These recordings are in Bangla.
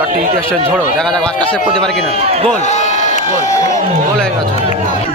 শটটি নিতে আসছেন ঝোড়ো, দেখা যাক ভাস্কর সেভ করতে পারে কিনা। গোল গোল গোল হয়ে গেছে,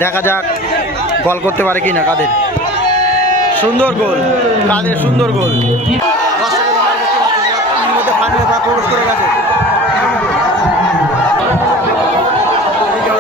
দেখা যাক গোল করতে পারে কিনা কাদের। সুন্দর গোল কাদের, সুন্দর গোল।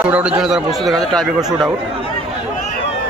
শুট আউটের জন্য তারা প্রস্তুত হয়ে গেছে, টাইব্রেকার শুট আউট।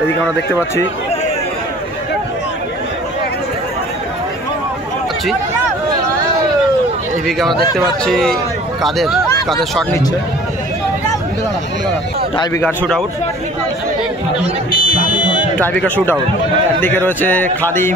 এদিকে আমরা দেখতে পাচ্ছি এদিকে আমরা দেখতে পাচ্ছি কাদের শট নিচ্ছে। Tiebreaker shoot out, tiebreaker shoot out. একদিকে রয়েছে খাদিম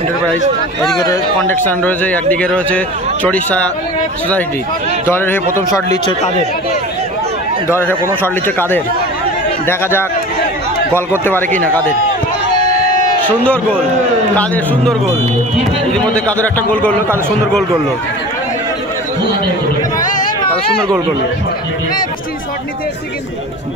এন্টারপ্রাইজ, এদিকে কন্ডাকশন রয়েছে, একদিকে রয়েছে চড়িষ্যা সোসাইটি। দলের হয়ে প্রথম শট নিচ্ছে কাদের, দলের হয়ে প্রথম শট নিচ্ছে কাদের, দেখা যাক গোল করতে পারে কিনা কাদের। সুন্দর গোল কাদের, সুন্দর গোল। ইতিমধ্যে কাদের একটা গোল করলো, কাদের সুন্দর গোল করলো, কাদের সুন্দর গোল করলো।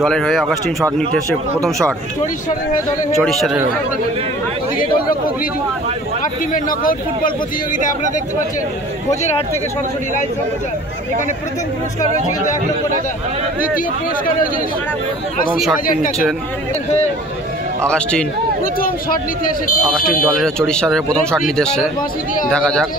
দলের হয়ে অগাস্টিন শট নিতে এসে প্রথম শট চড়িষ্যারের হয়ে। ফুটবল প্রতিযোগিতা আপনারা দেখতে পাচ্ছেন ভোজেরহাট থেকে সরাসরি লাইভ সম্প্রচার। এখানে প্রথম পুরস্কার রয়েছে কিন্তু 1 লক্ষ টাকা, দ্বিতীয় পুরস্কার রয়েছে প্রথম শট নিচ্ছেন অগাস্টিন, প্রথম শট নিতে এসে অগাস্টিন দলের চড়িষ্যারের প্রথম শট নিতে এসছে, দেখা যাক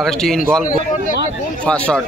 অগাস্টিন গোল, ফার্স্ট শট।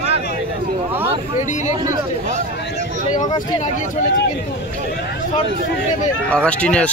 অগাস্টিনের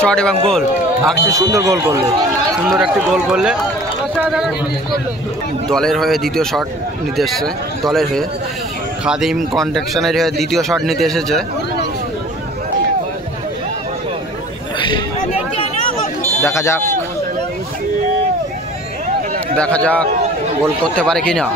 শট এবং গোল, অগাস্টিন সুন্দর গোল করলো, সুন্দর একটি গোল করলে। দলের হয়ে দ্বিতীয় শট নিতে এসছে, দলের হয়ে খাদিম কন্ডাকশনের হয়ে দ্বিতীয় শট নিতে এসেছে, দেখা যাক গোল করতে পারে কিনা।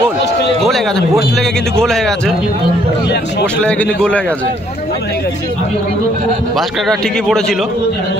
গোল গোল হয়ে গেছে, পোস্ট লেগে কিন্তু গোল হয়ে গেছে, পোস্ট লেগে কিন্তু গোল হয়ে গেছে। ভাস্করটা ঠিকই পড়েছিল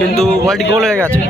কিন্তু বলটি গোল হয়ে গেছে।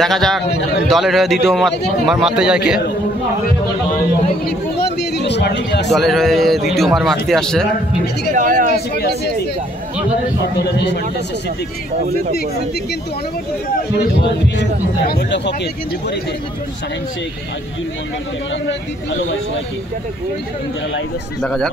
দেখা যাক দলের হয়ে দ্বিতীয় মারতে যায় কে, দলের হয়ে দ্বিতীয় মারতে আসছে। দেখা যাক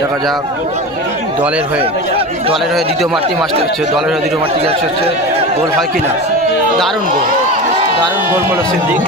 দেখা যাক দলের হয়ে দ্বিতীয় মারতে আসছে, দলের হয়ে দ্বিতীয় মারতে হচ্ছে, গোল হয় কিনা। দারুণ গোল করলো সিদ্দিক,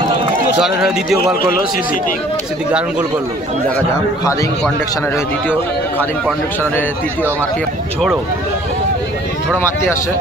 দলের হয়ে দ্বিতীয় গোল করলো সিদ্দিক দারুণ গোল করলো। দেখা যাক খাদিম কন্ডাকশনের হয়ে তৃতীয় মারতে ঝোড়ো মারতে আসছে,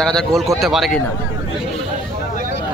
দেখা যাক গোল করতে পারে কিনা।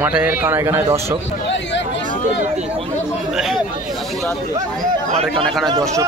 মাঠের কানায় দর্শক,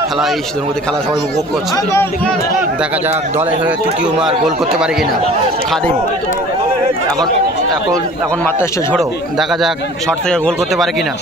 খেলা এই শীতের মধ্যে খেলা সবাই উপভোগ করছে। দেখা যাক দলের হয়ে তৃতীয় মার গোল করতে পারে কিনা খাদিম। এখন মারতে এসছে ঝোড়ো, দেখা যাক শট থেকে গোল করতে পারে কিনা।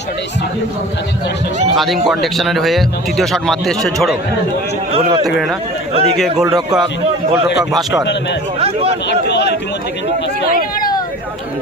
খাদিম কন্ডাকশনের হয়ে তৃতীয় শট মারতে এসছে ঝোড়ো, গোল করতে পারে না। ওদিকে গোলরক্ষক ভাস্কর,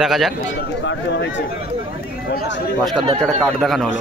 দেখা যাক ভাস্কর দাঁড়িয়ে একটা কার্ড দেখানো হলো।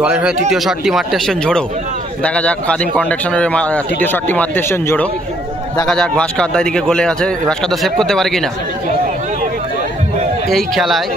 দলের হয়ে তৃতীয় শটটি মারতে এসছেন ঝোড়ো, দেখা যাক খাদিম কন্ডাকশনের তৃতীয় শটটি মারতে এসছেন ঝোড়ো, দেখা যাক ভাস্কর দা এদিকে গোলে আছে, ভাস্কর দা সেভ করতে পারে কিনা। এই খেলায়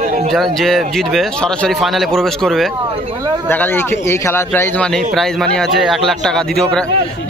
যে জিতবে সরাসরি ফাইনালে প্রবেশ করবে। দেখা যায় এই খেলার প্রাইজ মানি আছে 1 লাখ টাকা,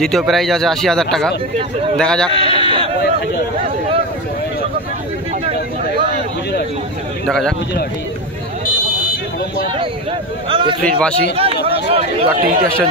দ্বিতীয় প্রাইজ আছে 80,000 টাকা। দেখা যাক এপ্রিল বাসী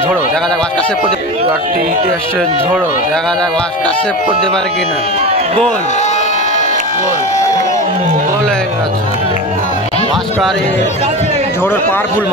ঝোড়ো, দেখা যাক ভাস্কর সেভ করতে পারে কিনা। গোল হয়ে গেছে ভাস্কর, ঝোড়োর পাওয়ারফুল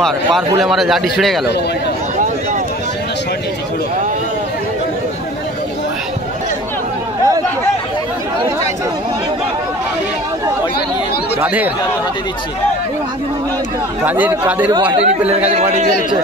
মারে জাটি ছিঁড়ে গেল। কাদের বলটি প্লেয়ারের কাছে বলটি দিচ্ছে,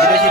বিদেশি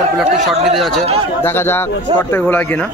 নম্বর প্লেয়ারটি শট নিতে যাচ্ছে, দেখা যাক শট থেকে গোল হয় কিনা।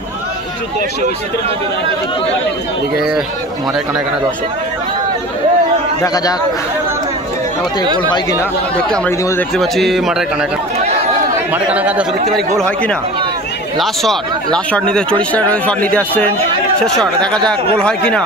এদিকে মাঠের কানে কানে দর্শক, দেখা যাক থেকে গোল হয় কিনা। দেখতে আমরা ইতিমধ্যে দেখতে পাচ্ছি মাঠের কানে কানে দর্শক, দেখতে পারি গোল হয় কিনা। লাস্ট শট নিতে 40 শট নিতে আসছেন, শেষ শট, দেখা যাক গোল হয় কিনা।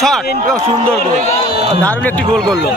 শট, সুন্দর গোল, দারুণ একটি গোল করলো।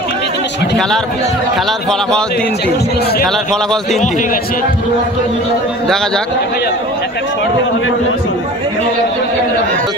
খেলার ফলাফল 3-3, দেখা যাক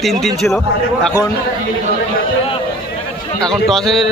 3-3 ছিল। এখন টসের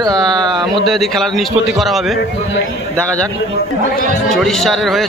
মধ্যে এদিকে খেলার নিষ্পত্তি করা হবে, দেখা যাক।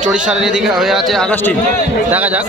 চড়িষ্যারের এদিকে হয়ে আছে আগাস্টিন, দেখা যাক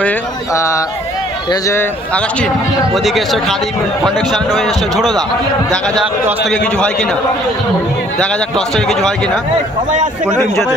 হয়ে যে আগাস্টিন, ওদিকে এসে খাদিম কন্ডাকশন হয়ে এসে ঝোড়োদা, দেখা যাক টস থেকে কিছু হয় কিনা। কোন টিম জেতে,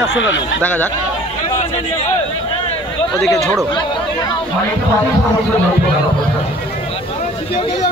দেখা যাক। ওদিকে ঝোড়ো,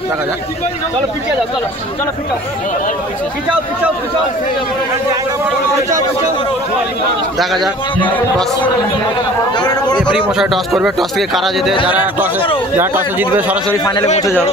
দেখা যাক। দেখা যাক টস, রেফারি মশাই টস করবে, টস থেকে কারা যেতে, যারা টসে জিতবে সরাসরি ফাইনালে পৌঁছে যাবে।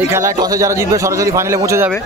এই খেলায় টসে যারা জিতবে সরাসরি ফাইনালে পৌঁছে যাবে।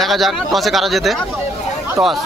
দেখা যাক টসে কারা যেতে। টস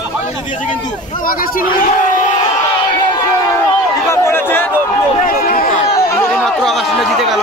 মাত্র আগাস্টিনে জিতে গেল,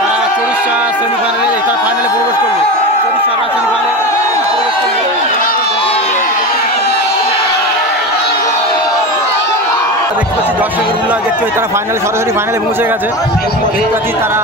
তারা চড়িষ্যা সেমিফাইনালে, তার ফাইনালে প্রবেশ করলো। চড়িষ্যারা সেমিফাইনালে প্রবেশ করলো। দেখতে পাচ্ছি দর্শকের উল্লাস, দেখতে পাচ্ছি তারা সরাসরি ফাইনালে পৌঁছে গেছে। দেখতে পাচ্ছি তারা